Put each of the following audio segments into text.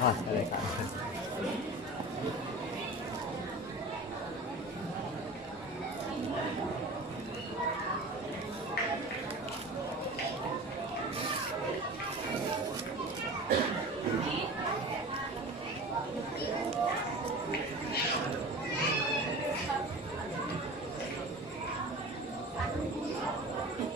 ได้ครับ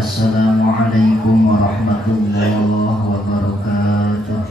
Assalamualaikum warahmatullahi wabarakatuh.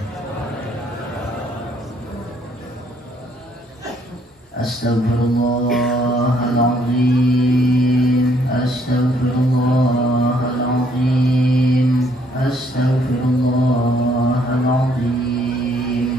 Astaghfirullahaladzim, astaghfirullahaladzim, astaghfirullahaladzim.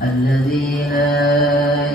Alladzi la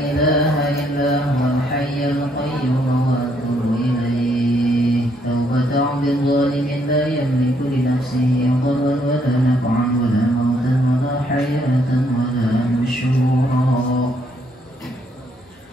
ilaha illa huwal hayyul qayyum wa atubu ilaih. Taubatan bidzalimin la yamliku li nafsihi darran wa la naf'an wa la mautan wa la hayatan wa la nushura.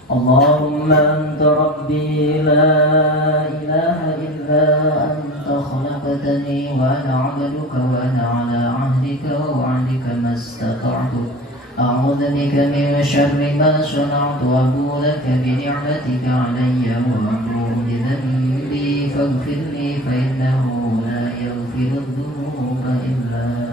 Allahumma anta rabbi la ilaha illa anta khalaqtani wa ana 'abduka wa ana 'ala 'ahdika wa wa'dika mastata'tu. A'udzu bika min syarri ma sana'tu wa abu'u laka bi ni'matika 'alayya wa abu'u bi dhanbi faghfir li fa innahu la yaghfiru dhunuba illa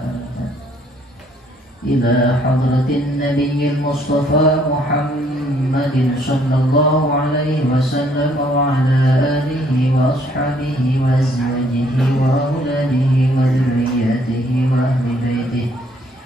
anta. Ila hadratin nabiyil mustafa Muhammadin sallallahu alaihi wasallam wa ala alihi wa ashabihi wa azwajihi wa auladihi wa dhurriyyatihi wa ahli baitihi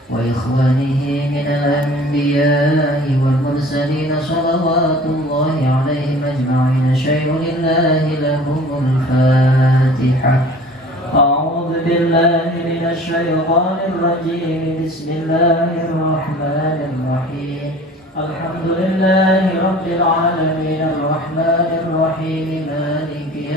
wa ikhwanihi minal anbiya'i wal mursalin salawatullahi alaihim ajma'in. Syai'un lillahi lahumul Fatiha. A'udzu billahi minasy syaithanir rajim. Bismillahir rahmanir rahim. Alhamdulillahi rabbil alamin arrahmanir rahim maliki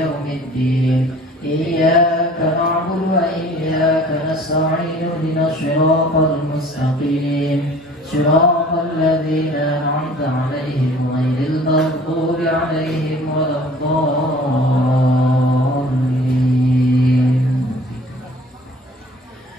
yaumiddin. Iyyaka na'budu wa iyyaka nasta'in ihdinas siratal mustaqim siratal ladzina an'amta 'alaihim ghairil maghdubi 'alaihim waladdallin.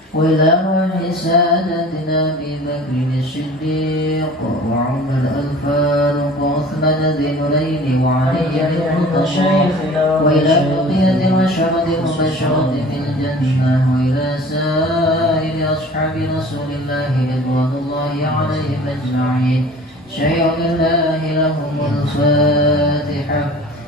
Wa ila ruhi sadatina Abi Bakrin as-Siddiq wa Umar al-Faruq wa Uthman dhin-Nurayn wa Ali al-Mutashayyikhina wa ila baqiyati al-asharati al-mubashshirati fil jannah wa ila sa'iri ashabi rasulillahi ridwanullahi 'alaihim ajma'in. Syai'un lillahi lahumul Fatiha.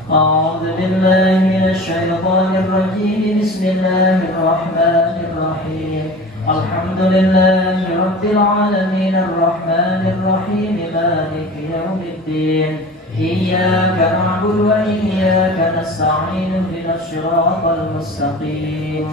A'udzu billahi minasy syaithanir rajim. Bismillahir rahmanir rahim. Alhamdulillahi rabbil alamin arrahmanir rahim maliki yaumiddin. Iyyaka na'budu wa iyyaka nasta'in ihdinas siratal mustaqim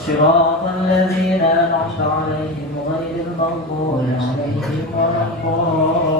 siratal ladzina an'amta 'alaihim ghairil maghdubi 'alaihim waladdallin.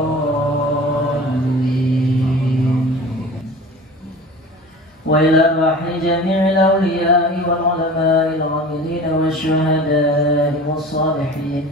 وإلى روح جميع الأولياء والعلماء العاملين والشهداء والصالحين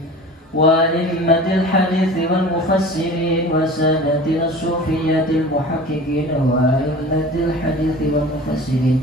وأئمة الحديث والمفسرين وسادتنا الصوفية المحققين وأئمة الحديث والمفسرين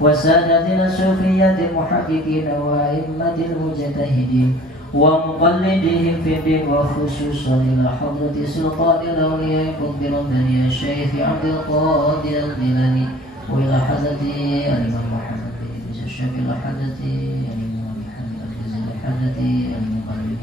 وسادتنا الصوفية المحققين وأئمة المجتهدين ومقلدهم في الدين وخصوصا إلى حضرة سلطان الأولياء قطب ربنا الشيخ عبد القادر الجيلاني وإلى حضرة الإمام محمد بن إدريس الشافعي إلى حضرة الإمام محمد الجزيري حضرة المقلد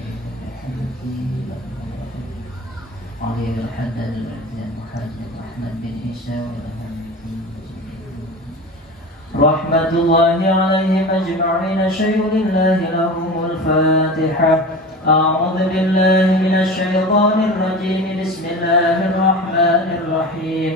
حضرة علي بن الحداد المحاجر أحمد بن عيسى وإلى رحمة الله عليهم أجمعين. شيء لله لهم الفاتحة. أعوذ بالله من الشيطان الرجيم. بسم الله الرحمن الرحيم.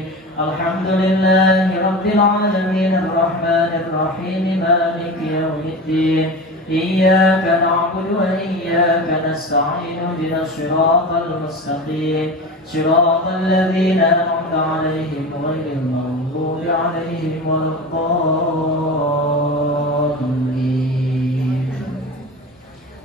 الحمد لله رب العالمين الرحمن الرحيم مالك يوم الدين. إياك نعبد وإياك نستعين اهدنا الصراط المستقيم صراط الذين أنعمت عليهم غير المغضوب المغضوب عليهم ولا الضالين.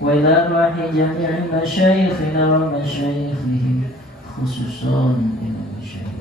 وإلى أرواح جميع مشايخنا ومشايخهم خصوصا إلى مشايخ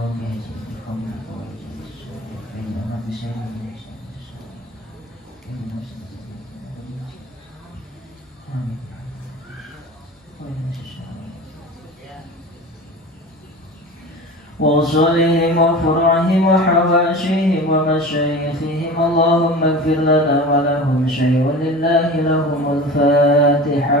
وأصولهم وفروعهم وحواشيهم ومشايخهم اللهم اغفر لنا ولهم شيء لله لهم الفاتحة.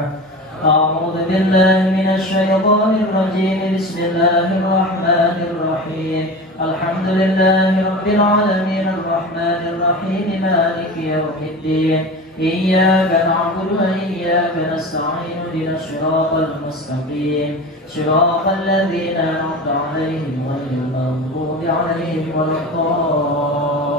أعوذ بالله من الشيطان الرجيم. بسم الله الرحمن الرحيم. الحمد لله رب العالمين الرحمن الرحيم مالك يوم الدين. إياك نعبد وإياك نستعين اهدنا الصراط المستقيم صراط الذين أنعمت عليهم غير المغضوب عليهم ولا الضالين.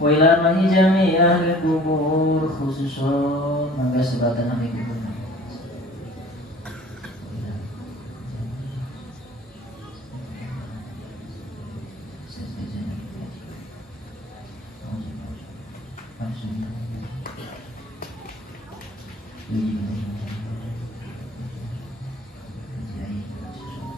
وإلى أرواح جميع أهل القبور خصوصا mangga sebatan ahli kubur.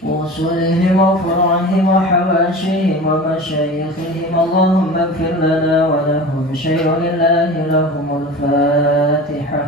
وأصولهم وفروعهم وحواشيهم ومشايخهم اللهم اغفر لنا ولهم شيء لله لهم الفاتحة.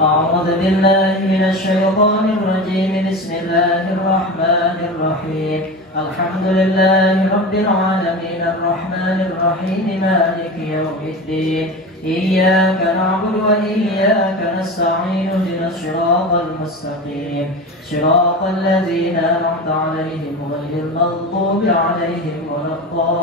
أعوذ بالله من الشيطان الرجيم. بسم الله الرحمن الرحيم. الحمد لله رب العالمين الرحمن الرحيم مالك يوم الدين. إياك نعبد وإياك نستعين اهدنا الصراط المستقيم صراط الذين أنعمت عليهم غير المغضوب عليهم ولا الضالين.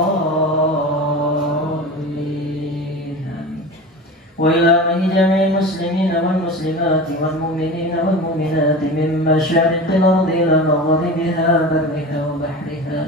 وإلى جميع المسلمين والمسلمات والمؤمنين والمؤمنات من مشارق الأرض إلى مغربها برها وبحرها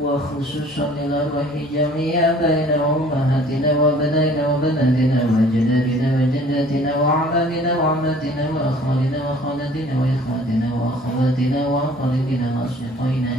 وخصوصا إلى أرواح جميع بين أمهاتنا وبنينا وبناتنا وجداتنا وجداتنا وعمامنا وعماتنا وأخوالنا وخالاتنا وإخواتنا وأخواتنا وأقاربنا وأصدقائنا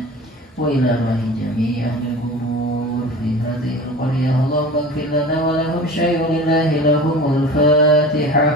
وإلى أرواح جميع أهل القبور في هذه القرية اللهم اغفر لنا ولهم شيء لله لهم الفاتحة.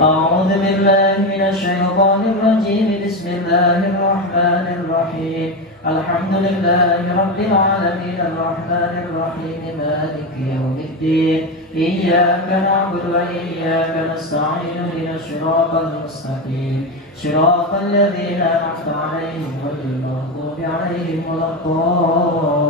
أعوذ بالله من الشيطان الرجيم. بسم الله الرحمن الرحيم. الحمد لله رب العالمين الرحمن الرحيم مالك يوم الدين. إياك نعبد وإياك نستعين اهدنا الصراط المستقيم صراط الذين أنعمت عليهم غير المغضوب عليهم ولا الضالين.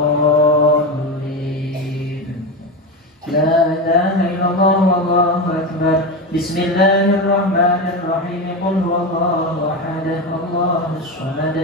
لا إله إلا الله والله أكبر. بسم الله الرحمن الرحيم. قل هو الله أحد الله الصمد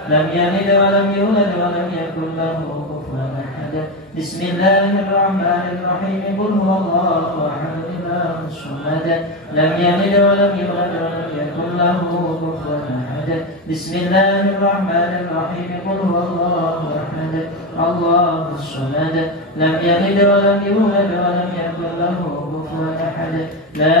لم يلد ولم يولد ولم يكن له كفوا أحد. بسم الله الرحمن الرحيم. قل هو الله أحد الله الصمد لم يلد ولم يولد ولم يكن له كفوا أحد بسم الله الرحمن الرحيم قل هو الله أحد الله الصمد لم يلد ولم يولد ولم يكن له كفوا أحد لا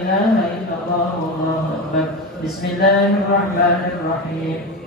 إله إلا الله والله أكبر بسم الله الرحمن الرحيم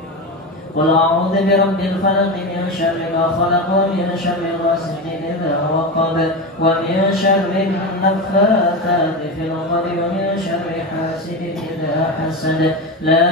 قل أعوذ برب الفلق من شر ما خلق ومن شر غاسق إذا وقب ومن شر النفاثات في العقد ومن شر حاسد إذا حسد لا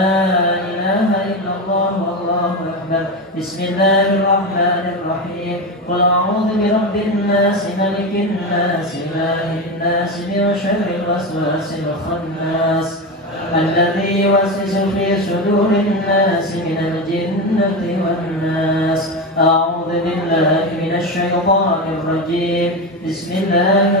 إله إلا الله والله أكبر بسم الله الرحمن الرحيم قل أعوذ برب الناس ملك الناس إله الناس من شر الوسواس الخناس الذي يوسوس في صدور الناس من الجنة والناس أعوذ بالله من الشيطان الرجيم بسم الله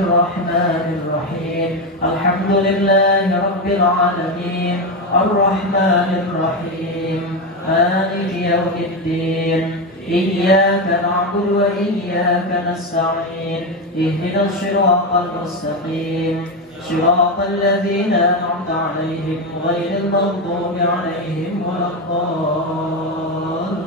الرحمن الرحيم الحمد لله رب العالمين الرحمن الرحيم مالك يوم الدين إياك نعبد وإياك نستعين اهدنا الصراط المستقيم صراط الذين أنعمت عليهم غير المغضوب عليهم ولا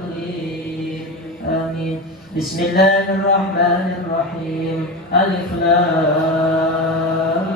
الضالين آمين بسم الله الرحمن الرحيم ألف لام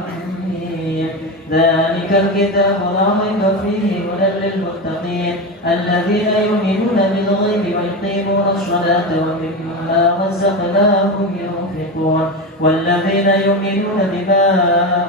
ميم ذلك الكتاب لا ريب فيه هدى للمتقين الذين يؤمنون بالغيب ويقيمون الصلاة ومما رزقناهم ينفقون والذين يؤمنون بما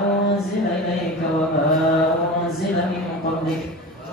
أنزل إليك وما أنزل من قبلك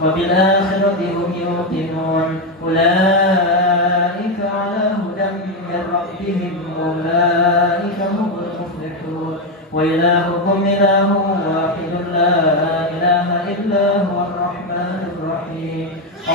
وبالآخرة هم يوقنون أولئك على هدى من ربهم أولئك هم المفلحون وإلهكم إله واحد لا إله إلا هو الرحمن الرحيم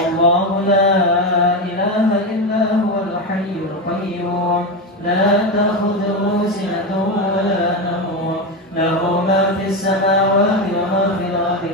الله لا إله إلا هو الحي القيوم لا تأخذه سنة ولا نوم له ما في السماوات وما في الأرض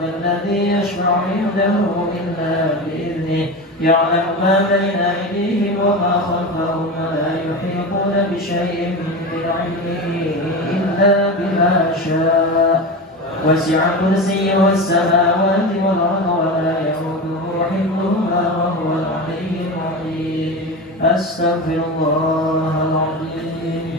من الذي يشفع عنده إلا بإذنه يعلم ما بين أيديهم وما خلفهم ولا يحيطون بشيء من علمه إلا بما شاء وسع كرسيه السماوات والأرض ولا يئوده حفظهما وهو العلي العظيم أستغفر الله العظيم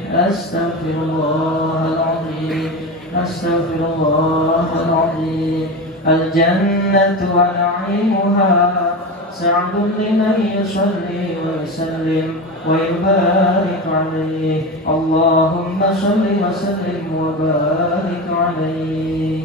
أستغفر الله العظيم أستغفر الله العظيم الجنة ونعيمها سعد لمن يصلي ويسلم ويبارك عليه اللهم صل وسلم وبارك عليه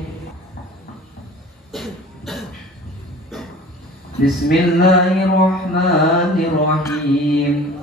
بسم الله الرحمن الرحيم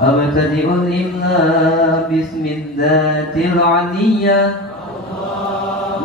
أبتدئ الإملاء باسم الذات العلية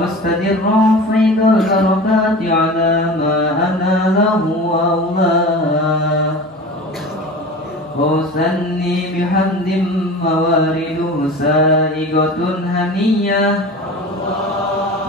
مستدرا فيض البركات على ما أناله وأولاه وأصلي بحمد موارده سائغة هنية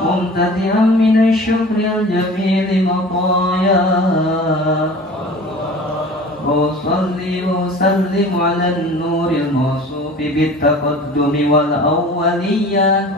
ممتدئا من الشكر الجميل مطايا وأصلي وأسلم على النور الموصوف بالتقدم والأولية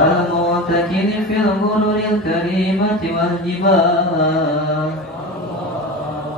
المعتكن في الغرر الكريمة والجبال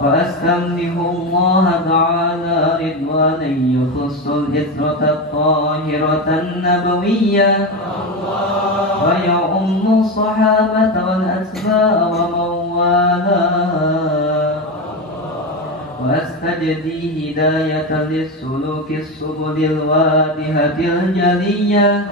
وأستمده الله تعالى رضوانا يخص الإثرة الطاهرة النبوية ويعم الصحابة والأتباع ومن والاه وأستجدي هداية للسلوك السبل الواضحة الجلية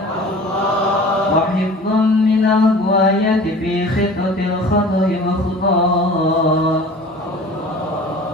وحفظا من الغواية في خطة الخطأ وخطاه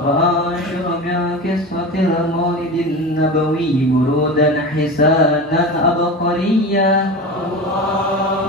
وأنشر بقصة المولد النبوي برودا حسانا أبقريا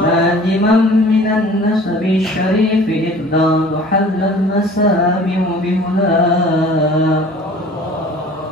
ناجما من النسب الشريف إبدال حل المسامع بهداه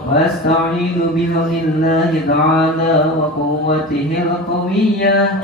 وأستعين بفضل الله تعالى وقوته القوية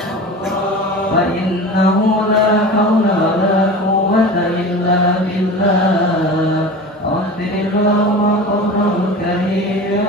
فإنه لا حول ولا قوة إلا بالله أغفر اللهم قبر الكريم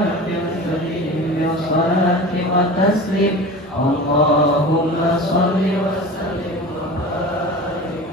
الكريم والصلاة والتسليم اللهم صل وسلم وبارك عليه.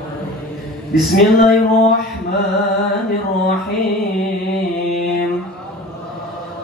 بسم الله الرحمن الرحيم.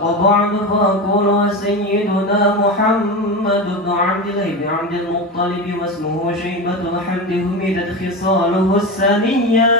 وبعد فأقول سيدنا محمد بن عبد الله بن عبد المطلب واسمه شيبة الحمد همدت خصاله السنية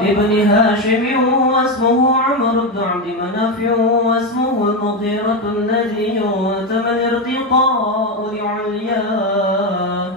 ابن هاشم واسمه عمرو بن عبد مناف واسمه المغيرة الذي يتم الارتقاء لعلياه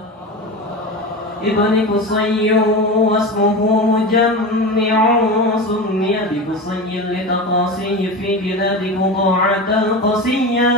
ابن قصي واسمه مجمع سمي بقصي لتقاصيه في بلاد بضاعة القصية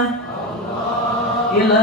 إلى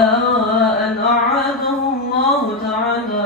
أن أعاده الله تعالى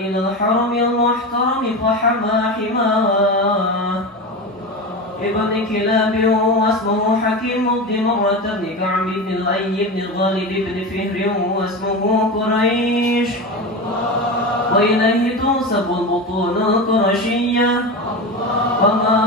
إلى الحرم المحترم فحمى حماه ابن كلاب واسمه حكيم بن مرة بن كعب بن الأي بن غالب بن فهر واسمه قريش وإليه تنسب البطون القرشية وما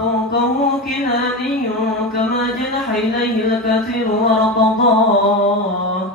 فوقه كناني كما جنح إليه الكثير ورقضاه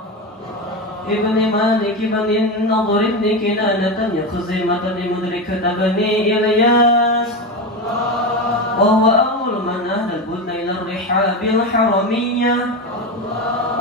ابن مالك بن النضر بن كنانة بن خزيمة بن مدركة بن إلياس وهو أول من أهل البدن إلى الرحاب الحرمية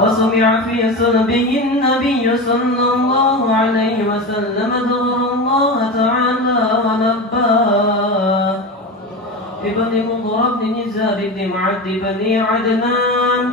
وسمع في صلبه النبي صلى الله عليه وسلم ذكر الله تعالى ونباه ابن مضر بن نزار بن معد بن عدنان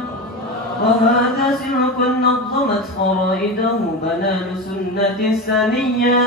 وهذا سلك نظمت فرائده بنان سنة الثانية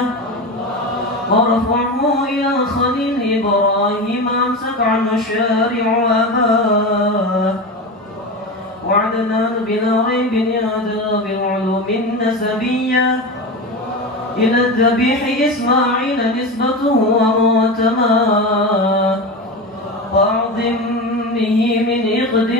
ورفعه إلى الخليل إبراهيم أمسك عنه الشارع أباه وعدنان بلا ريب يهدى بالعلوم النسبية إلى الذبيح إسماعيل نسبته ومعتماه وأعظم به من إقد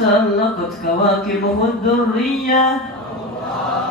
تألقت كواكبه الذرية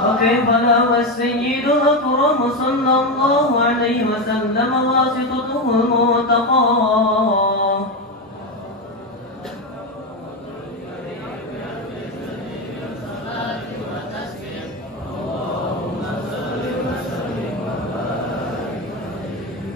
وكيف لا والسيد الأكرم صلى الله عليه وسلم واسطته المنتقى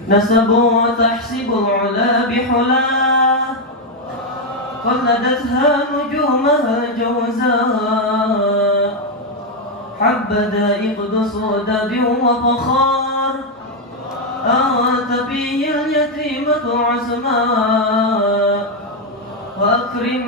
نسب وتحسب العلا بحلا قلدتها نجومها الجوزاء حبذا إقد صدد وفخار أنت فيه اليتيمة عزماء وأكرم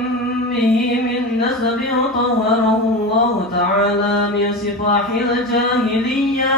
به من نسب طهره الله تعالى من صفاح الجاهلية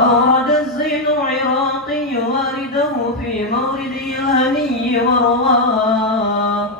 أورد الزين العراقي وارده في مورده الهني ورواه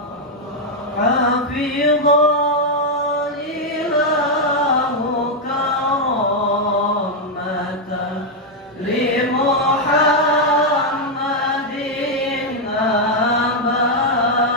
حفظا الإله كرامة لمحمد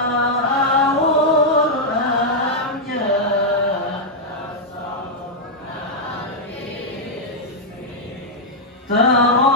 أباه الأمجاد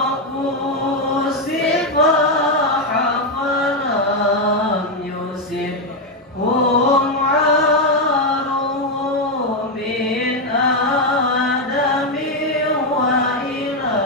تركوا السفاح فلم يصبهم عارهم من آدم وإلى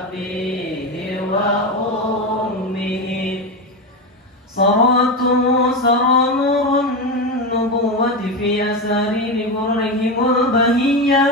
أبيه وأمه سرى نور النبوة في أسارير برهم البهية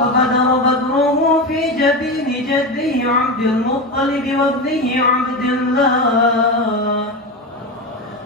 وبدره في جبين جده عبد المطلب وابنه عبد الله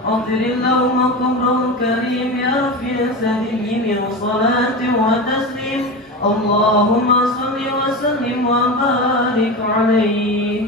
أغفر اللهم قبره الكريم أرفع سني من صلاة وتسليم اللهم صل وسلم وبارك عليه.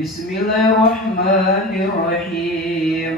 بسم الله الرحمن الرحيم.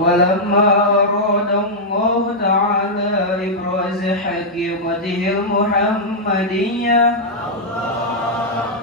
ولما أراد الله تعالى إبراز حقيقته المحمدية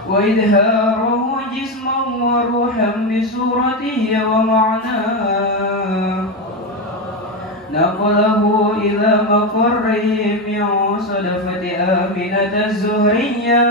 وإظهاره جسما وروحا بصورته ومعناه نقله إلى مقره من صدفة آمنة الزهرية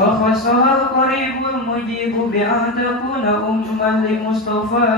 وخصها القريب المجيب بأن تكون أما لمصطفى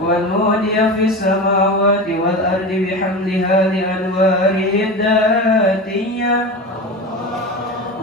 ونودي في السماوات والأرض بحملها لأنواره الذاتية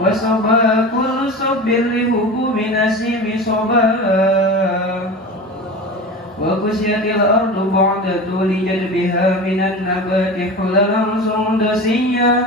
وصبا كل صب لهبوب نسيم صبا وكسيت الأرض بعد طول جلبها من النبات حللا سندسيا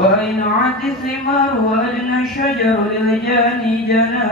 وأينعت الثمار وأدنى الشجر للجاني جنى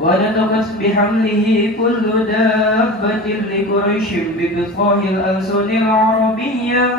ونطقت بحمله كل دابة لقريش ببطاه الألسن العربية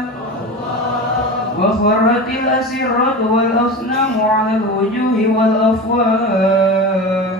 وخرت الأسرة والأصنام على الوجوه والأفواه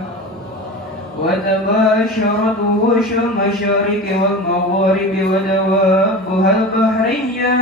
وتباشرت وحوش المشارق والمغارب ودوابها البحرية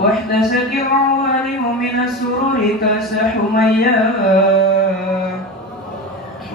واحتست العوالم من السرور كأس حمية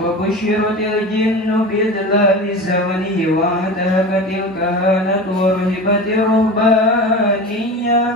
وبشرت الجن بإذلال زمنه وانتهكت الكهانة ورهبت الرهبانية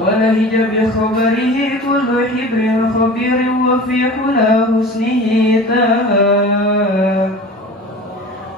ولهج بخبره كل حبر خبير وفي حلا حسنه تاه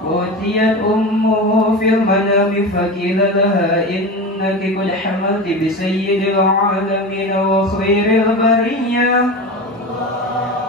وأتيت أمه في المنام فقيل لها إنك قد حملت بسيد العالمين وخير البرية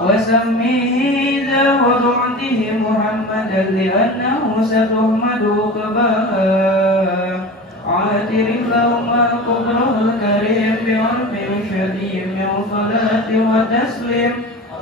وسميه إذا وضعته محمدا لأنه ستحمد عقباه عاتر اللهم قدره الكريم بعرف شديد من صلاة وتسليم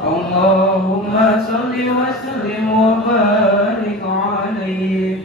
اللهم صل وسلم وبارك عليه.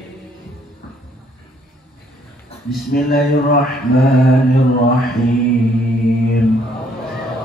بسم الله الرحمن الرحيم.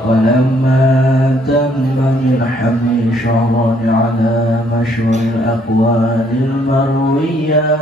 ولما تم من حمل شعران على مشهور الأقوال المروية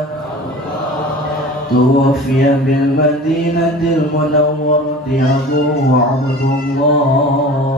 توفي بالمدينة المنورة أبوه عبد الله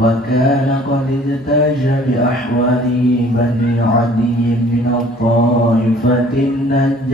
وكان قد احتج بأحوال بني عدي من الطائفة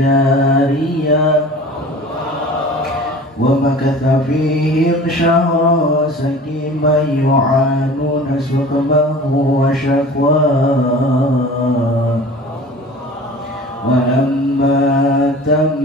النجارية ومكث فيهم شهرا سكيما يعانون سقمه وشكواه ولما تم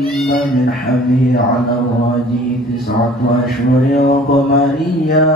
من حمله على الراجي 9 أشهر قمرية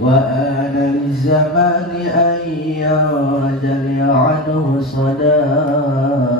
وآن للزمان أن ينجلي عنه صداه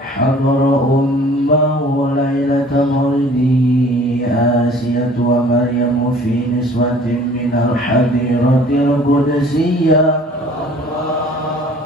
حضر أمه ليلة مولده آسية ومريم في نسوة من الحديرة القدسية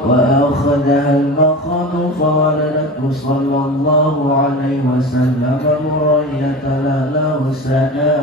وأخذها المخاض فولدته صلى الله عليه وسلم مرية له سنة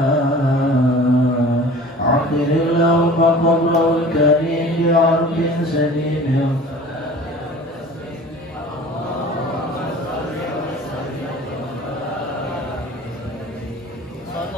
عقل اللهم قبله الكريم بعرف سليم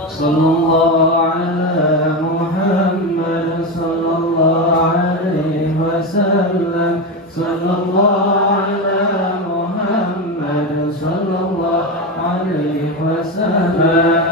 صلى الله على محمد صلى الله عليه وسلم صلى الله على محمد صلى الله عليه وسلم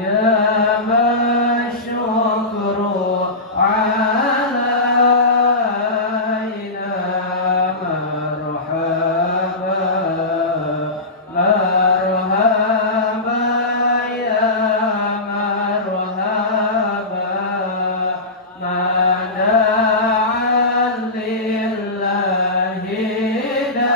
ربنا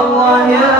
الله يا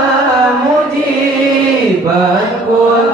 مجيبا كل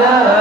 داعي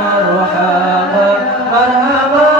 مرحبا مرحبا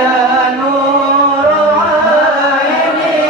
يا نور عيني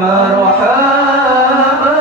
مرحبا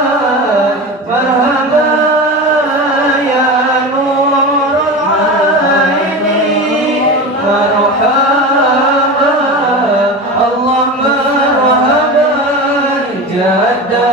مرحبا يا نور عيني مرحبا الله مرحبا جدا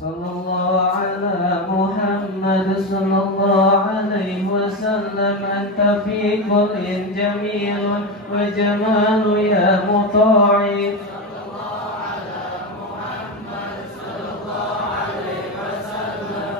صلى الله على محمد صلى الله عليه وسلم أنت في كل جميل وجمال يا مطاعي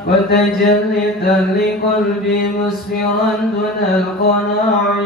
وتجلدا لقلبي مسفرا دون القناع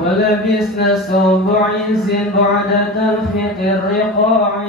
ولبسنا ثوب عز بعد تلفيق الرقاع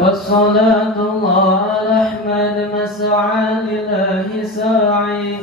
والصلاة الله على أحمد مسعى لله ساعي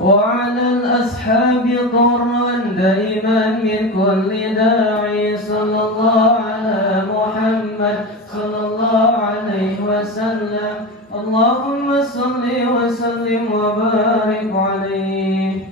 وعلى الأصحاب ضرا دائما من كل داعي صلى الله على محمد صلى الله عليه وسلم اللهم صل وسلم وبارك عليه.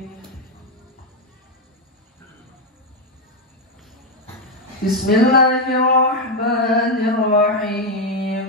بسم الله الرحمن الرحيم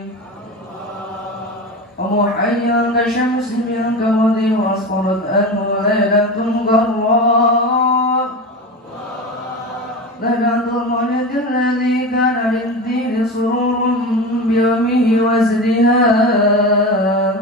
ومحيا كشمس من كوضي وأصفرت أنه ليلة غراء ليلة المولد الذي كان للدين سرور بيومه وازدهار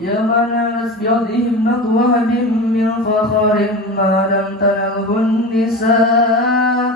يا من نالت بيضهم وهب من فخر ما لم تنله النساء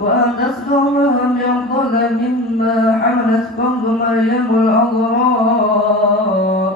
وأنت قومها بأفضل مما حملت قوم مريم العذراء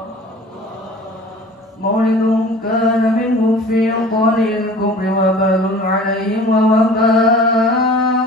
مولد كان منه في طريق الكفر وبال عليهم ووباء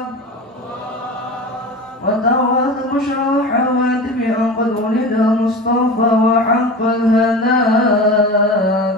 وتروت بشرى حواتف أن قد ولد المصطفى وحق الهناء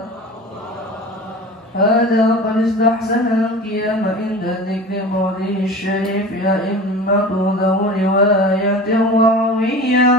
هذا قد استحسن القيام عند ذكر موضع الشريف أئمة ذو رواية وروية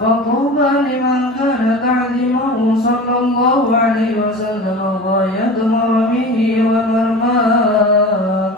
فطوبى لمن كان تعظيمه صلى الله عليه وسلم غاية مرمه ومرماه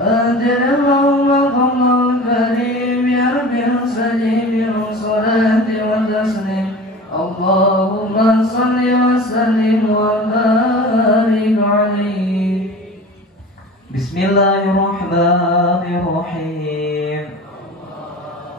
أنزل اللهم قبله الكريم برب سليم صلاة وتسليم اللهم صل وسلم وبارك عليه. بسم الله الرحمن الرحيم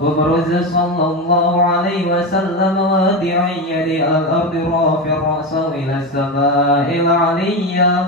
وبرز صلى الله عليه وسلم وادعا يدي الأرض رافع رأسه إلى السماء العلية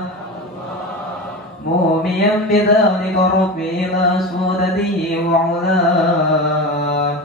موميا بذلك ربي إلى سودته وعلاه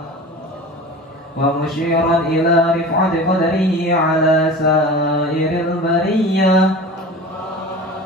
ومشيرا إلى رفعة قدره على سائر البرية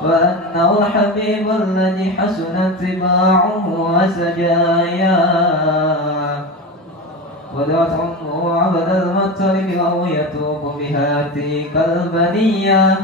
وأنه الحبيب الذي حسن اتباعه وسجاياه ودعت أمه عبد المطلب وهو يتوب بها تلك البنية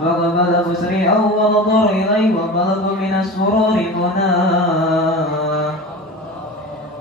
فقبل مسرعا ونظر إليه وبلغ من السرور مناه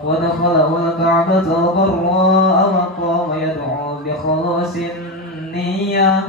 ودخله الكعبة البراء وقام يدعو بخلوص النية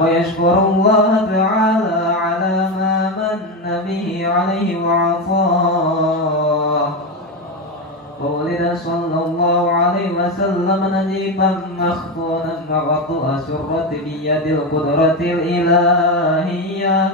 ويشكر الله تعالى على ما من به عليه وعطاه وولد صلى الله عليه وسلم نجيبا مختونا مغطى سرة بيد القدرة الإلهية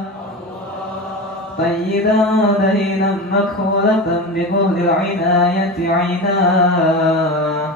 طيدا دهينا مكحولة بكل العناية عيناه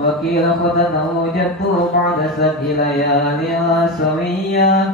وقيل ختنه جده بعد 7 ليالي سوية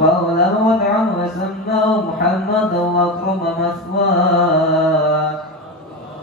وأولم وضعا وسماه محمدا وأكرم مثواه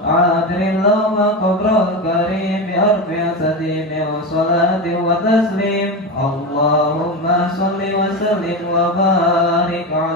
عادر اللهم قبر الكريم بأربع تديم وصلاة وتسليم اللهم صل وسلم وبارك عليه.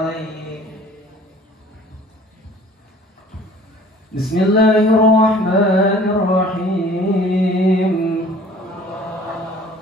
بسم الله الرحمن الرحيم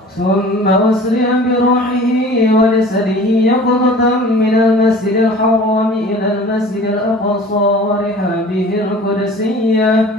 ثم أسري بروحه ولسره يقظة من المسجد الحرام إلى المسجد الأقصى ورحابه القدسية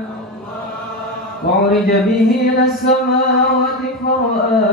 وعرج به إلى السماوات فرأى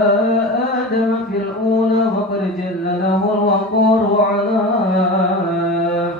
آدم في الأولى وقد جل له الوقار علاه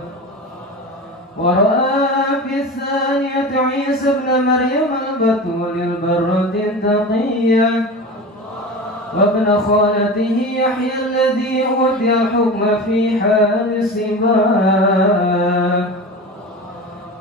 ورأى في الثانية عيسى ابن مريم البتول البرة التقية وابن خالته يحيى الذي أوتي الحكم في حال السباع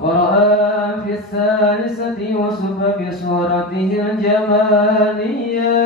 ورأى في الثالثة يوسف بصورته الجمالية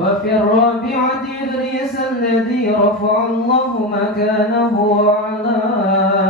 وفي الرابعة إدريس الذي رفع الله مكانه وعلاه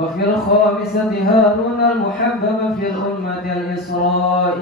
وفي الخامسة هارون المحبب في الأمة الإسرائيلية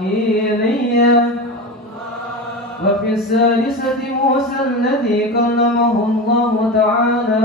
وفي السادسة موسى الذي كلمه الله تعالى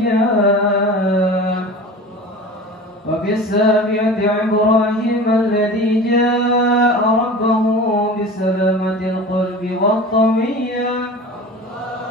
وناجاه وفي السابعة إبراهيم الذي جاء ربه بسلامة القلب والطوية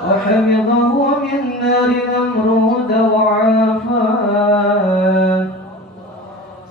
وحفظه من نار نمرود وعافاه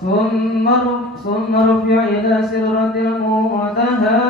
ثم رفع إلى سدرة المنتهى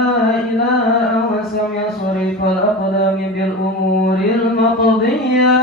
إلى أن سمع صريف الأقدام بالأمور المقضية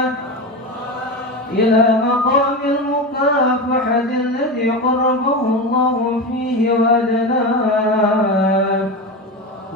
إلى مقام المكافحة الذي قربه الله فيه وأدناه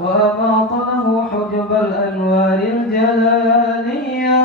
وأباط له حجب الأنوار الجلالية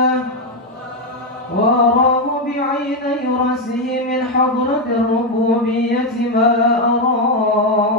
وأراه بعيني رأسه من حضرة الربوبية ما أراه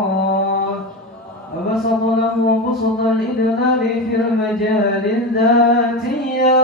وبسط له بسط الإدلال في المجال الذاتية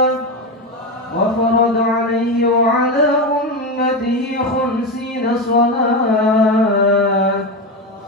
وفرض عليه وعلى أمته 50 صلاة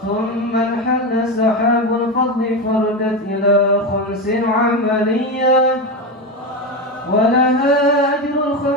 ثم انحل سحاب الفضل فردت إلى 5 عملية ولها أجر 50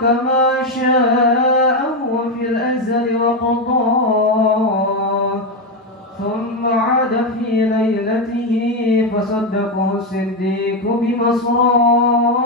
كما شاءه في الأزل وقضاه ثم عاد في ليلته فصدقه الصديق بمصراه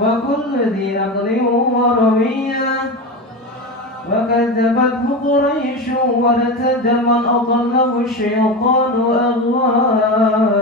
وكل ذي عقل وروية وكذبته قريش وارتد من أضله الشيطان أغواه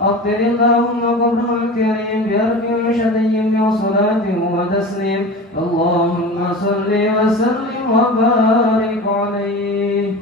أطر اللهم قبره الكريم بأربع شدي من صلاة وتسليم اللهم صل وسلم وبارك عليه.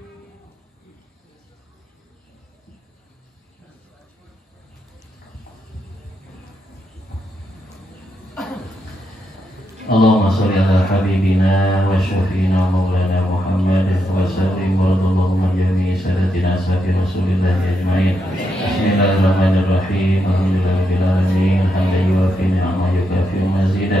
اللهم صل على حبيبنا وشفينا مولانا محمد وسلم وارض اللهم عن جميع سادتنا أصحاب رسول الله أجمعين. بسم الله الرحمن الرحيم الحمد لله رب العالمين حمدا يوافي نعمه يكافئ مزيدا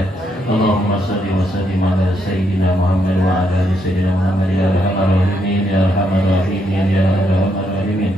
اللهم صل وسلم على سيدنا محمد وعلى آل سيدنا محمد يا أرحم الراحمين يا أرحم الراحمين يا أرحم الراحمين.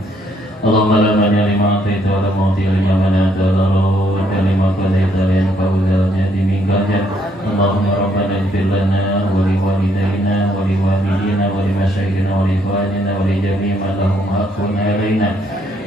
اللهم لا مانع لما أعطيت ولا معطي لما منعت ولا راد لما قضيت لا ينفع ذا الجد منك الجد. اللهم ربنا اغفر لنا ولوالدينا ولوالدينا ولمشايخنا ولإخواننا ولجميع من لهم حق علينا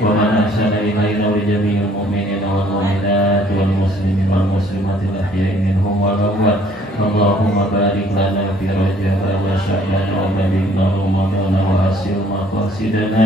ومن أحسن إلينا ولجميع المؤمنين والمؤمنات والمسلمين والمسلمات الأحياء منهم والأموات. اللهم بارك لنا في رجب وشعبان وبلغنا رمضان وحسن مقاصدنا.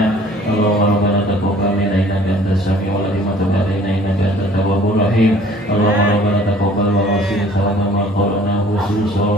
اللهم ربنا تقبل منا إنك أنت السميع العليم وتب علينا إنك أنت التواب الرحيم. اللهم ربنا تقبل ووسع ثواب ما قرأناه خصوصا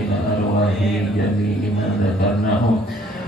إلى أرواح جميع من ذكرناهم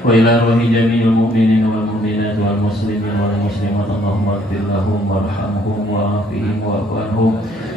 وإلى أرواح جميع المؤمنين والمؤمنات والمسلمين والمسلمات. اللهم اغفر لهم وارحمهم وعافهم واعف عنهم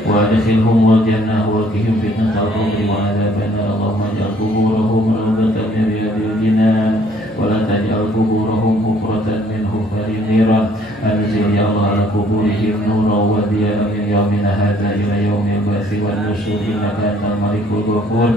وادخلهم الجنة وقهم فتنة القبر وعذاب النار. اللهم اجعل قبورهم روضة من رياض الجنان ولا تجعل قبورهم حفرة من حفر النيران. أنزل يا الله على قبورهم نورا وضياء من يومنا هذا إلى يوم البعث والنشور إنك أنت الملك الغفور.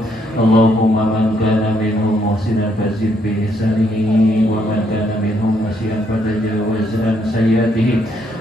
اللهم من كان منهم محسنا فزد بإحسانه ومن كان منهم مسيئا فتجاوز عن سيئاته.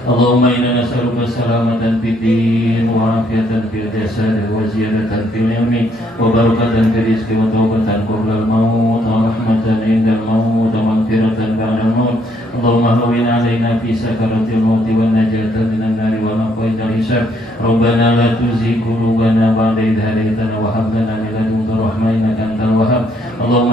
اللهم إنا نسألك سلامة في الدين وعافية في الجسد وزيادة في العلم وبركة في الرزق وتوبة قبل الموت ورحمة عند الموت ومغفرة بعد الموت. اللهم هون علينا في سكرة الموت والنجاة من النار والعفو عند الحساب. ربنا لا تزغ قلوبنا بعد إذ هديتنا وهب لنا من لدنك رحمة إنك أنت الوهاب. اللهم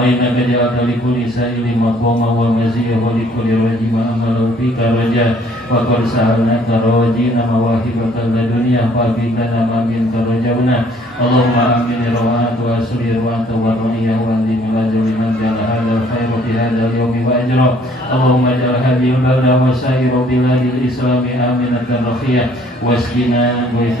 إنك جعلت لكل سائل مقاما ومزيا ولكل رجيم أمل فيك رجاء وقد سألناك راجين مواهبك لدنيا فأبين لنا ما منك رجونا. اللهم آمن روعات وأسر روعات والرؤيا وأنزل الأجر لمن جعل هذا الخير في هذا اليوم وأجره. اللهم اجعل هذه البلد وسائر بلاد الإسلام آمنة رخية واسقنا غيث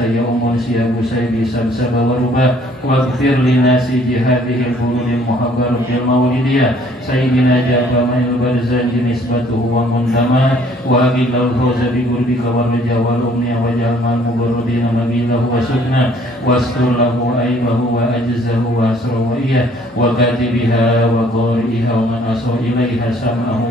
يوم سياب سيب سبسب وربا واغفر لناس هذه البلود المحبرة المولدية سيدنا جابر البرزاج نسبته ومنتمى وأجل الفوز بقربك والرجاء والأمنية واجعل مع المبردين مبيله وسكنا واستر له عيبه وأجزه وأسره وإياه وكاتبها وقارئها ومن أسر إليها سمعه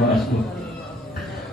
وأسكت.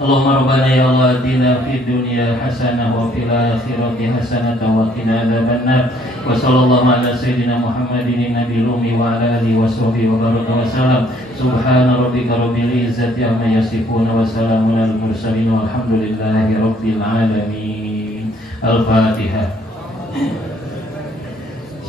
اللهم ربنا يا الله آتنا في الدنيا حسنة وفي الآخرة حسنة وقنا عذاب النار. وصلى الله على سيدنا محمد النبي الأمي وعلى آله وصحبه وبارك وسلم. سبحان ربك رب العزة عما يصفون وسلام على المرسلين والحمد لله رب العالمين. الفاتحة.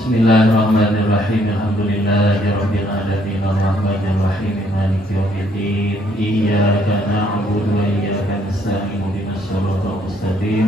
Bismillahirrahmanirrahim. Alhamdulillahi rabbil alamin. Arrahmanir rahim. Maliki yaumiddin. Iyyaka na'budu wa iyyaka nasta'in. Ihdinas siratal mustaqim.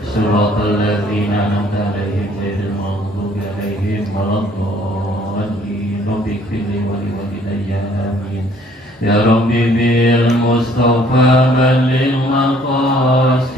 Siratal ladzina an'amta 'alaihim ghairil maghdubi 'alaihim waladdallin. Rabbighfirli wa liwalidayya amin. Ya Rabbi bil Mustafa balligh maqasidana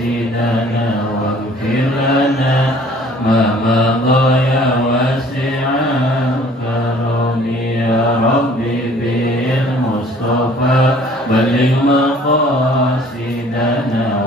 waghfir lana ma madaya wasi'al karami. Ya Rabbi bil Mustafa balligh maqasidana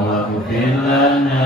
waghfir lana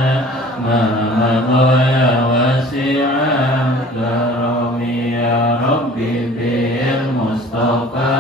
ma madaya wasi'al karami. Ya Rabbi bil Mustafa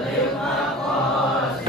balligh maqasidana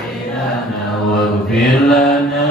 waghfir lana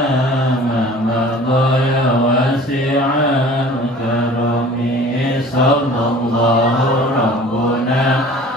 ma madaya wasi'al karami. Sallallahu Rabbuna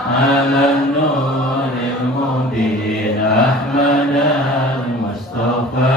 ala nuril mubin Ahmad al-Mustafa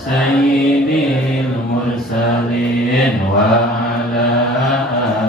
Sayyidil Mursalin wa ala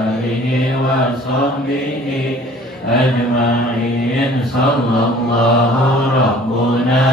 alihi wa sahbihi ajma'in. Sallallahu Rabbuna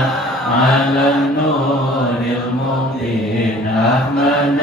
ala nuril mubin Ahmad